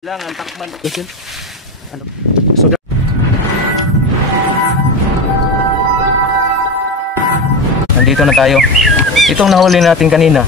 Kailangan takman. Ano? So, nandito na tayo. Itong nahuli natin kanina,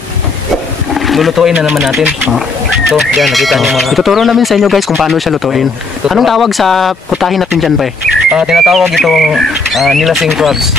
lulutuin na naman natin. Ito, yan, nakita niyo mga... Ituturo namin sa inyo guys kung paano siya lutuin. Anong tawag sa putahin natin dyan pa tinatawag itong nilasing crabs.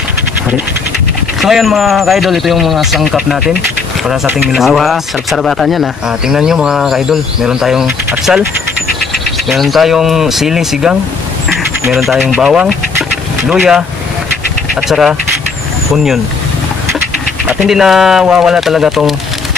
Okay. So ngayon mga ka-idol, ito yung mga sangkap natin para sa ating nilasing crabs. Sarap-sarap ata yan ha. Tingnan nyo mga ka-idol, meron tayong atsal, meron tayong siling sigang, meron tayong bawang, luya, at saka onion. At hindi na wawala talaga tong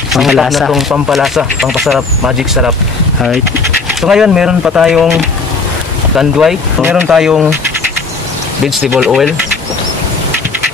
pampalasa. Pampalasa, pangpasarap, magic sarap. Alright. So ngayon meron pa tayong tanduay, meron tayong vegetable oil,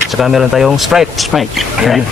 saka meron tayong Sprite. Ayan.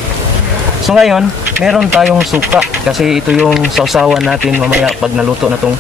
So ngayon meron tayong suka kasi ito yung sausawan natin mamaya pag naluto na tong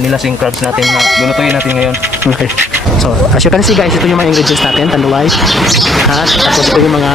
nilasing crabs natin na lulutuin natin ngayon. Okay. So as you can see guys, ito yung mga ingredients natin, tanduay. Tapos ito yung mga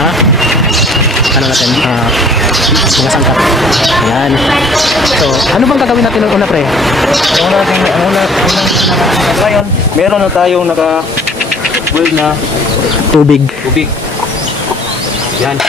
mga sangkap. Ayan. So, ano bang gagawin natin ng una, pre? Ngayon, meron na tayong naka-boil na tubig. Yan.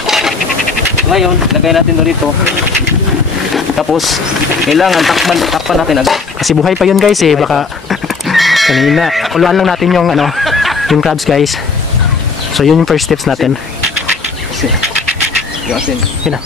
Ngayon, lagay natin dito. Tapos, kailangan takpan natin agad. Kasi buhay pa yun guys eh, baka kanina. Kuluan lang natin yung yung crabs guys. So, yun yung first steps natin. Yung asin. Yun na.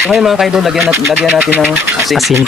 So ngayon mga ka-idol, lagyan natin ng asin.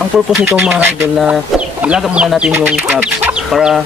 Ang purpose nito mga ka-idol na ilagay muna natin yung crabs para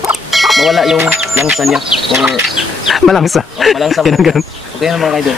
mawala yung langsa niya. Or malangsa. Malangsa. Ganun. Okay na mga ka-idol.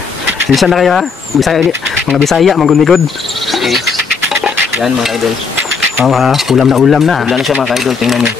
Sisa na kayo ha? Mga Bisaya, manggunigod. Okay. Yan mga ka-idol. Oo ha, ulam na. Ulam na siya mga ka-idol, tingnan niyo.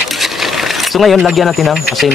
So ngayon, lagyan natin ng asin.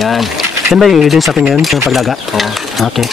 Yan. Yan ba yung ingredients natin ngayon sa paglaga? Oo. Okay.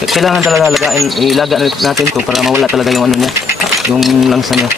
Kailangan talaga ilaga natin to para mawala talaga yung ano niya, yung langsa niya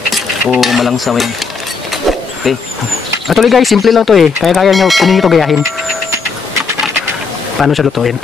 o malangsa yan. Okay. Actually guys, simple lang to eh. Kaya nyo, kunin nyo ito gayahin. Paano siya lutuin?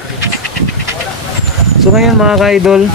So ngayon mga ka-idol,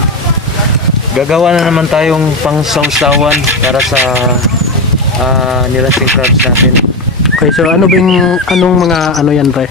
gagawa na naman tayong pangsawsawan para sa nilasing crabs natin. Okay, so ano ba yung, anong mga ano yan pre?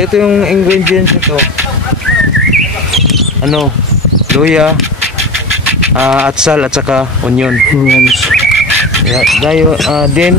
Ito yung ingredients nito. Luya, atsal at saka onion. Onions. Then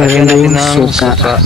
lagyan natin ng suka.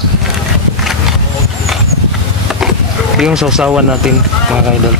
Ito yung sausawan natin mga ka-idol.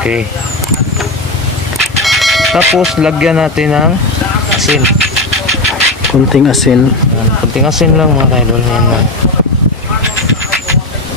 Okay. Tapos lagyan natin ng asin. Kunting asin. Kunting asin lang mga ka-idol.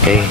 Okay.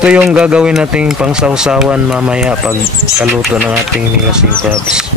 Ito yung gagawin nating pangsawsawan mamaya pag kaluto ng ating nilasing crabs.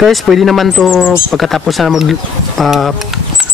Guys, pwede naman to pagkatapos na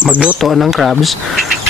magluto ng crabs.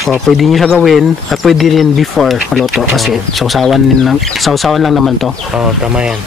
O pwede nyo siya gawin at pwede rin before maluto kasi sausawan lang naman to. Tama yan.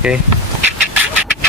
Okay.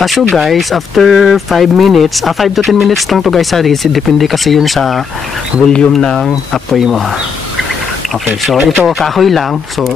So guys, after 5 minutes, 5 to 10 minutes lang to guys, depende kasi yun sa volume ng apoy mo. Okay, so ito kahoy lang, so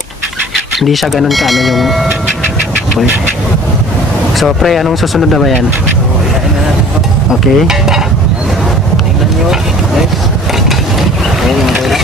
hindi siya ganun kaano yung apoy. So pre, anong susunod na ba yan? Okay. Tingnan nyo guys. Ayan yung guys.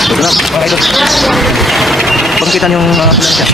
Ito lang, mga idol. Pagkitan yung plancha.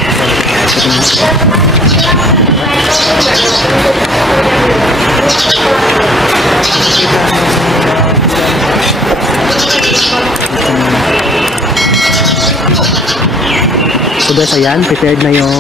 So guys, ayan, prepared na yung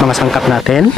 mga sangkap natin.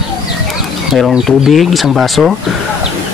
Mayroong tubig, isang baso.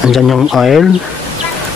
Andyan yung oil,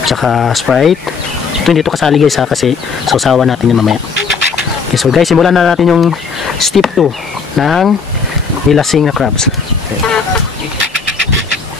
tsaka Sprite. Ito hindi ito kasali guys ha, kasi sausawan natin yung mamaya. Okay, so guys, simulan na natin yung step 2 ng nilasing na crabs. Okay.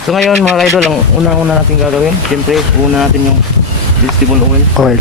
So ngayon mga ka-idol, ang unang-una natin gagawin, siyempre, una natin yung vegetable oil.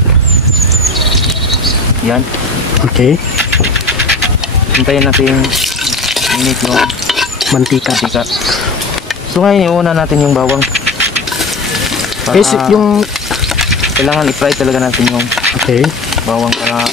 Yan. Okay. Hintayin natin init yung mantika. So ngayon, iuna natin yung bawang. Kasi yung kailangan i-fry talaga natin yung bawang para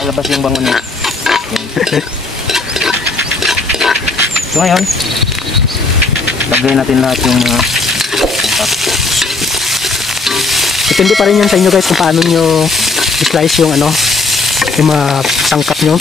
malabas yung bangon niya. Yan. So ngayon, lagay natin lahat yung Depende pa rin yan sa inyo guys kung paano nyo i-slice yung ano, yung mga sangkap nyo.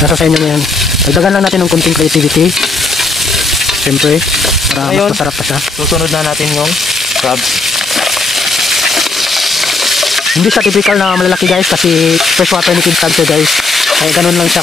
Nasa sa inyo yan. Dagdagan lang natin ng konting creativity. Siyempre, para Ngayon, mas masarap pa siya. susunod na natin yung crabs. Hindi siya typical na malalaki guys kasi freshwater native crab siya guys. Kaya ganun lang siya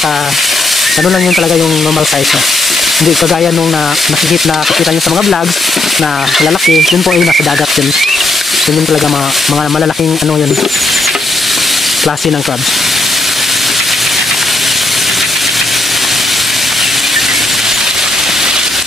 ganun lang yun talaga yung normal size niya. Hindi kagaya nung nakikita nyo sa mga vlogs na malalaki, yun po ay nasa dagat yun. Yun yung talaga mga malalaking ano yun, klase ng crabs.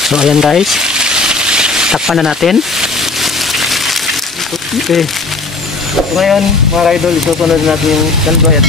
So ayan guys, takpan na natin. Okay. So ngayon, mga idol, isusunod natin yung tanduay at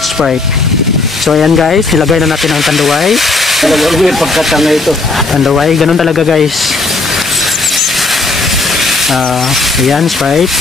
Sprite. So ayan guys, nilagay na natin ang tanduay. talagang yung pagkatanga ito. Tanduay, ganun talaga guys. Ayan, Sprite.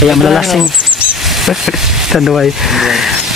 Kaya malalasing. Tanduay.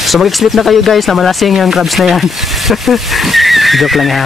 So mag-expect na kayo guys na malasing yung crabs na yan. Joke lang ha.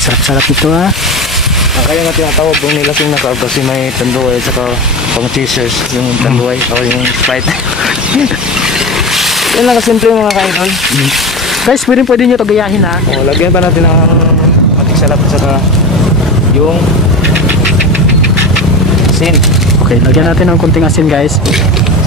Sarap-sarap ito ha. Kaya nga tinatawag kung nilasing na crab kasi may tanduay at saka pang chasers yung tanduay o yung Sprite. Yan lang kasimple mga ka-idol. Guys, pwede nyo ito gayahin ha. O, lagyan pa natin ng matik salap at saka yung asin. Okay, lagyan natin ng konting asin guys.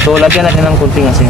So lagyan natin ng kunting asin.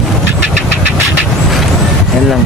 Yan lang.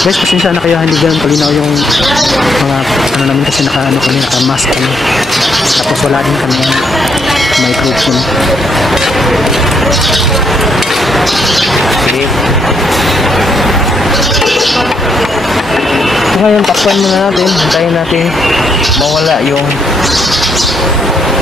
Guys, pasensya na kayo, hindi ganun kalinaw yung mga ano namin kasi naka-mask kami. Tapos wala din kami yung microphone. Okay. So ngayon, takpan muna natin. Hintayin natin mawala yung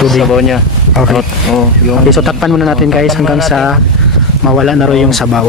sabaw niya. Okay. Yung So takpan muna natin guys hanggang sa mawala na rin yung sabaw.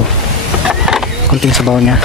Konting sabaw niya.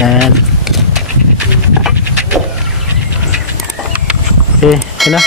Yan. Okay, yun na.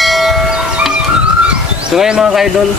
So ngayon mga ka-idol,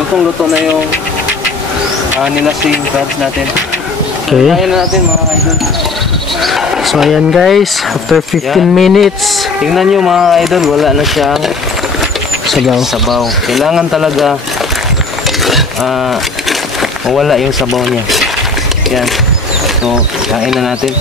lutong-luto na yung nilasing crabs natin. Okay. Kain na natin mga ka-idol. So ayan guys, after 15 minutes, Tingnan nyo mga ka-idol, wala na siyang sabaw. sabaw. Kailangan talaga mawala yung sabaw niya. Yan. So, kain na natin.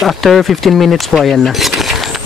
After 15 minutes po, ayan na.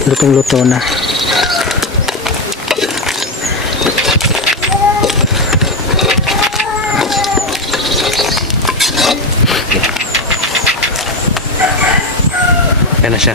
Lutong-luto na. Yan na siya.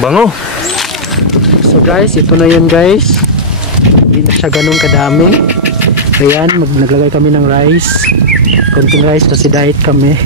Bango. So guys, ito na yun guys. Hindi na siya ganun kadami. Ayan, naglagay kami ng rice. Konting rice kasi diet kami.